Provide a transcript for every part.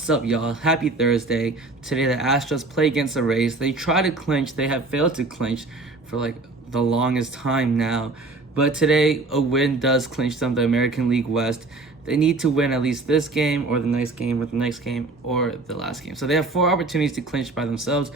Sup, y'all? Happy Thursday. Today, the Astros play against the Rays. They try to clinch. They have failed to clinch for like the longest time now. But today, a win does clinch them the American League West. They need to win at least this game, or the next game, or the next game, or the last game. So they have 4 opportunities to clinch by themselves.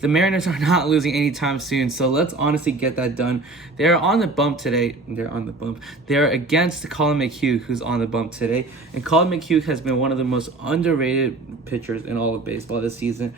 The Mariners are not losing anytime soon, so let's honestly get that done. They're on the bump today. They're against Colin Mchugh, who's on the bump today. And Colin Mchugh has been one of the most underrated pitchers in all of baseball this season.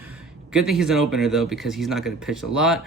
Good thing he's an opener, though, because he's not going to pitch a lot,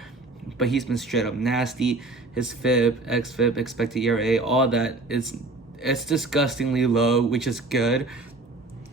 but he's been straight up nasty. His FIP, xFIP, expected ERA, all that, it's disgustingly low, which is good.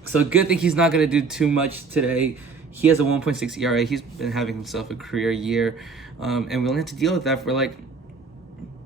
So good thing he's not going to do too much today. He has a 1.6 ERA. He's been having himself a career year. And we only have to deal with that for like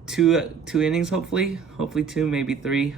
two innings, hopefully. Hopefully 2, maybe 3.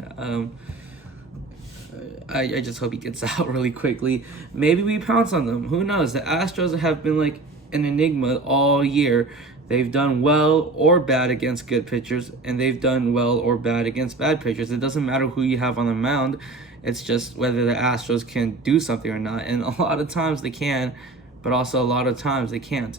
I just hope he gets out really quickly. Maybe we pounce on them. Who knows? The Astros have been like an enigma all year. They've done well or bad against good pitchers, and they've done well or bad against bad pitchers. It doesn't matter who you have on the mound. It's just whether the Astros can do something or not. And a lot of times they can, but also a lot of times they can't.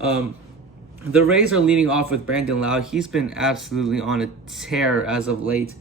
The Rays are leading off with Brandon Lau. He's been absolutely on a tear as of late.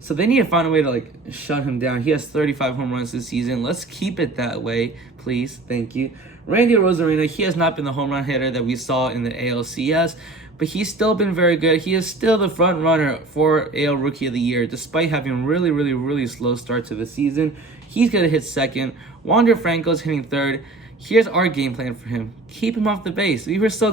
So they need to find a way to like shut him down. He has 35 home runs this season. Let's keep it that way, please. Thank you. Randy Rosarina, he has not been the home run hitter that we saw in the ALCS, but he's still been very good. He is still the front runner for AL Rookie of the Year, despite having really slow start to the season. He's going to hit second. Wander Franco's hitting third. Here's our game plan for him. Keep him off the base. We were so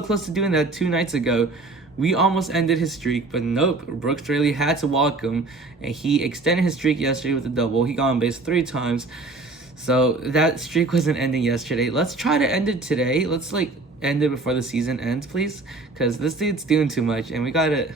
close to doing that 2 nights ago. We almost ended his streak, but nope. Brooks Straley had to walk him, and he extended his streak yesterday with a double. He got on base 3 times. So that streak wasn't ending yesterday. Let's try to end it today. Let's like end it before the season ends, please, because this dude's doing too much, and we gotta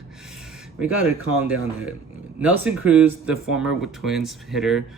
calm down there. Nelson Cruz, the former Twins hitter,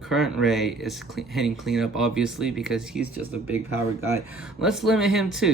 current Ray, is hitting cleanup, obviously, because he's just a big power guy. Let's limit him too.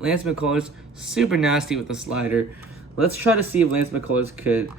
Lance McCullers, super nasty with the slider. Let's try to see if Lance McCullers could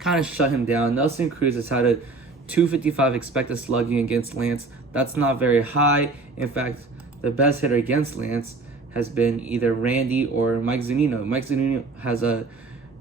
kind of shut him down. Nelson Cruz has had a 255 expected slugging against Lance. That's not very high. In fact, the best hitter against Lance has been either Randy or Mike Zunino. Mike Zunino has a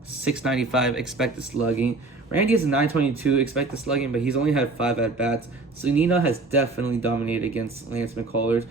695 expected slugging. Randy has a 922 expected slugging, but he's only had 5 at-bats. Zunino has definitely dominated against Lance McCullers.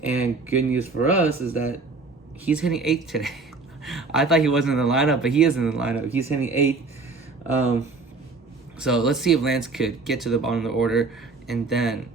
And good news for us is that he's hitting 8th today. I thought he wasn't in the lineup, but he is in the lineup. He's hitting 8th. So let's see if Lance could get to the bottom of the order. And then,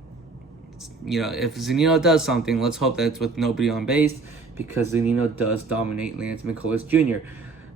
if Zunino does something, let's hope that's with nobody on base, because Zunino does dominate Lance McCullers Jr.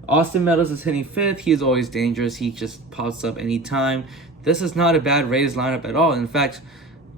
Austin Meadows is hitting 5th. He is always dangerous. He just pops up anytime. This is not a bad Rays lineup at all. In fact,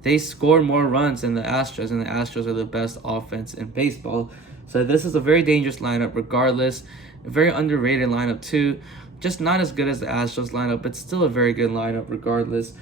they scored more runs than the Astros, and the Astros are the best offense in baseball. So this is a very dangerous lineup regardless. A very underrated lineup too. Just not as good as the Astros lineup, but still a very good lineup regardless.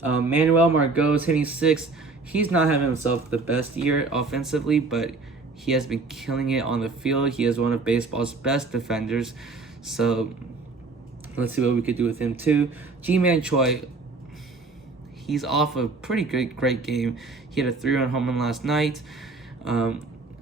Manuel Margo is hitting 6th. He's not having himself the best year offensively, but he has been killing it on the field. He is one of baseball's best defenders. So let's see what we could do with him too. Ji-Man Choi, he's off a pretty great game. He had a 3-run home run last night.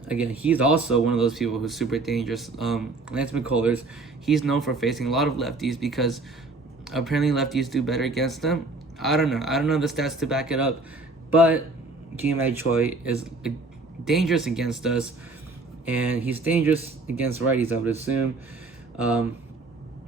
Again, he's also one of those people who's super dangerous. Lance McCullers, he's known for facing a lot of lefties because apparently lefties do better against them. I don't know the stats to back it up, but Ji-Man Choi is dangerous against us, and he's dangerous against righties, I would assume.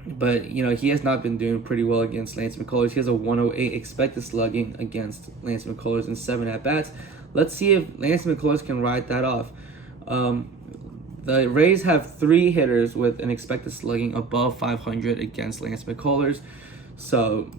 But he has not been doing pretty well against Lance McCullers. He has a 108 expected slugging against Lance McCullers in 7 at-bats. Let's see if Lance McCullers can ride that off. The Rays have 3 hitters with an expected slugging above 500 against Lance McCullers. So,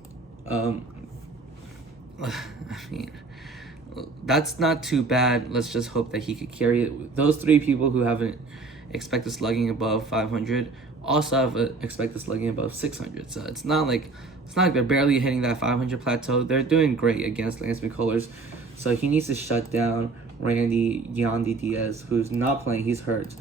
that's not too bad. Let's just hope that he could carry it. Those 3 people who have an expected slugging above 500 also have an expected slugging above 600. So it's not like they're barely hitting that 500 plateau. They're doing great against Lance McCullers. So he needs to shut down Randy Yandy Diaz, who's not playing. He's hurt.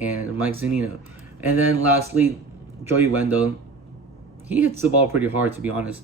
And Mike Zunino. And then lastly, Joey Wendell. He hits the ball pretty hard, to be honest.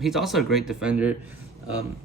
He's also a great defender.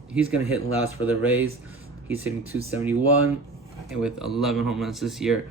He's going to hit last for the Rays. He's hitting 271 and with 11 home runs this year.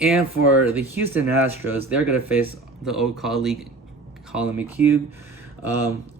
And for the Houston Astros, they're going to face the old colleague Colin Mchugh.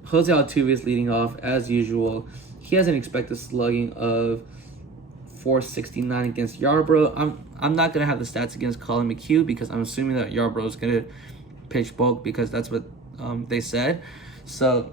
Jose Altuve is leading off as usual. He has an expected slugging of 469 against Yarbrough. I'm not going to have the stats against Colin Mchugh because I'm assuming that Yarbrough is going to pitch bulk because that's what they said. So,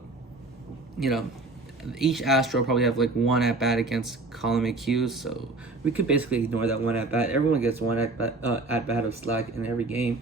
each Astro probably have like one at bat against Colin Mchugh, so we could basically ignore that one at bat. Everyone gets one at bat of slack in every game.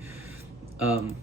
And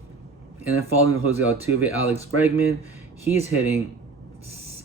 then following Jose Altuve, Alex Bregman, he's hitting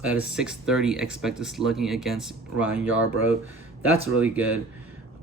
at a 630 expected slugging against Ryan Yarbrough. That's really good.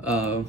And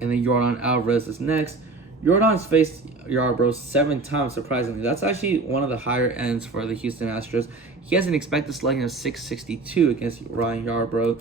then Euron Alvarez is next. Jordan's faced Yarbrough 7 times, surprisingly. That's actually one of the higher ends for the Houston Astros. He has an expected slugging of 662 against Ryan Yarbrough.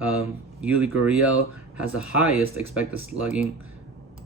Yuli Gurriel has the highest expected slugging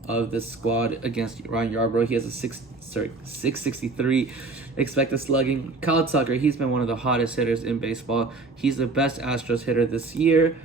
of the squad against Ryan Yarbrough. He has a 663 expected slugging. Kyle Tucker, he's been one of the hottest hitters in baseball. He's the best Astros hitter this year.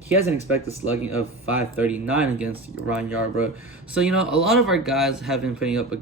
He has an expected slugging of 539 against Ryan Yarbrough. So, a lot of our guys have been putting up a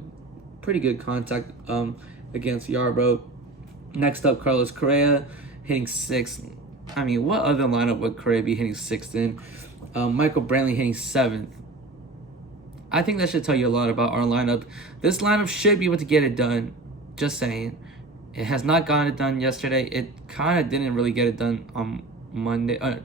pretty good contact against Yarbrough. Next up, Carlos Correa hitting 6th. I mean, what other lineup would Correa be hitting 6th in? Michael Brantley hitting 7th. I think that should tell you a lot about our lineup. This lineup should be able to get it done. Just saying. It has not gotten it done yesterday. It kind of didn't really get it done on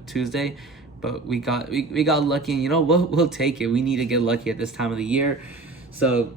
Tuesday, but we got lucky, and we'll take it. We need to get lucky at this time of the year. So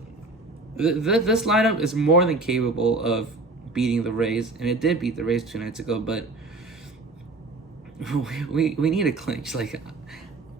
this lineup is more than capable of beating the Rays, and it did beat the Rays 2 nights ago, but we need a clinch. Like,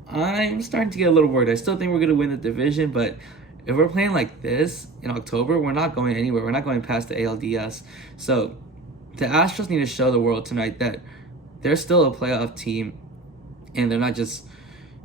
I'm starting to get a little worried. I still think we're going to win the division, but if we're playing like this in October, we're not going anywhere. We're not going past the ALDS. So the Astros need to show the world tonight that they're still a playoff team, and they're not just,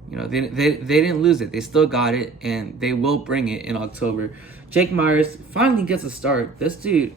they didn't lose it. They still got it, and they will bring it in October. Jake Myers finally gets a start. This dude,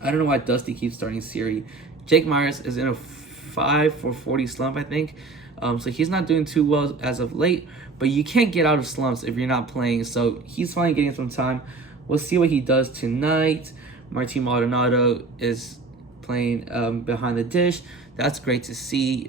I don't know why Dusty keeps starting Siri. Jake Myers is in a 5 for 40 slump, I think. So he's not doing too well as of late, but you can't get out of slumps if you're not playing. So he's finally getting some time. We'll see what he does tonight. Martin Maldonado is playing behind the dish. That's great to see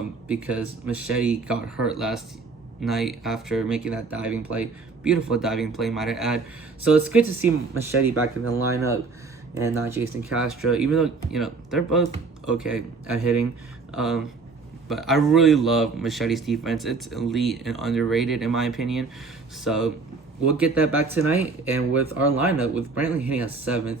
because Machete got hurt last night after making that diving play. Beautiful diving play, might I add. So it's good to see Machete back in the lineup and not Jason Castro, even though, they're both okay at hitting. But I really love Machete's defense. It's elite and underrated, in my opinion. So we'll get that back tonight. And with our lineup, with Brantley hitting at 7th,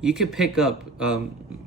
you could pick up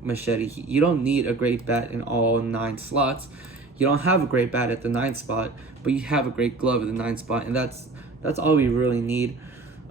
Machete. You don't need a great bat in all 9 slots. You don't have a great bat at the 9th spot, but you have a great glove at the 9th spot, and that's all we really need.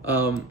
Ryan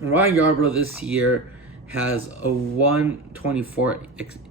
Yarbrough this year has a 124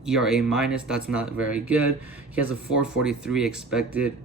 ERA minus. That's not very good. He has a 453 expected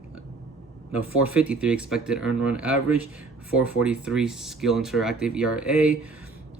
earned run average, 443 skill interactive ERA,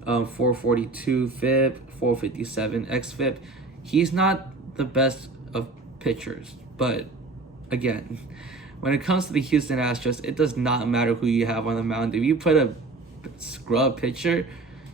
442 FIP, 457 xFIP. He's not the best of pitchers, but again, when it comes to the Houston Astros, it does not matter who you have on the mound. If you put a scrub pitcher,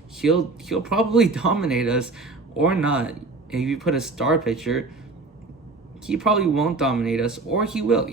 he'll probably dominate us or not. If you put a star pitcher, he probably won't dominate us, or he will.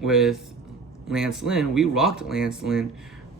With Lance Lynn, we rocked Lance Lynn.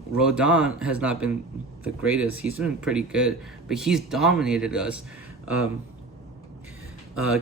Rodon has not been the greatest. He's been pretty good, but he's dominated us.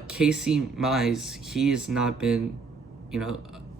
Casey Mize, he's not been,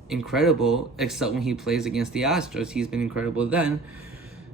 incredible, except when he plays against the Astros. He's been incredible then.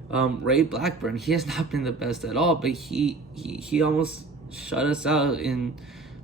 Ray Blackburn, he has not been the best at all, but he almost shut us out in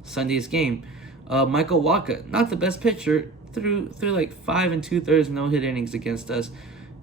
Sunday's game. Michael Wacha, not the best pitcher, threw like 5 2/3 no-hit innings against us.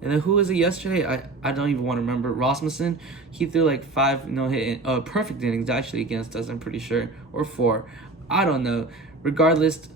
And then who was it yesterday? I don't even want to remember. Rasmussen, he threw like 5 no-hit perfect innings actually against us, I'm pretty sure, or 4. I don't know. Regardless,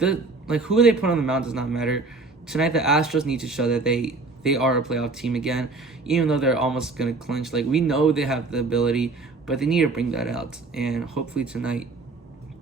who they put on the mound does not matter. Tonight the Astros need to show that they are a playoff team again, even though they're almost gonna clinch. Like, we know they have the ability, But they need to bring that out, and hopefully tonight,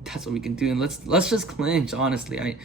that's what we can do. And let's just clinch. Honestly, I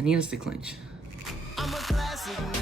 need us to clinch. I'm a classic.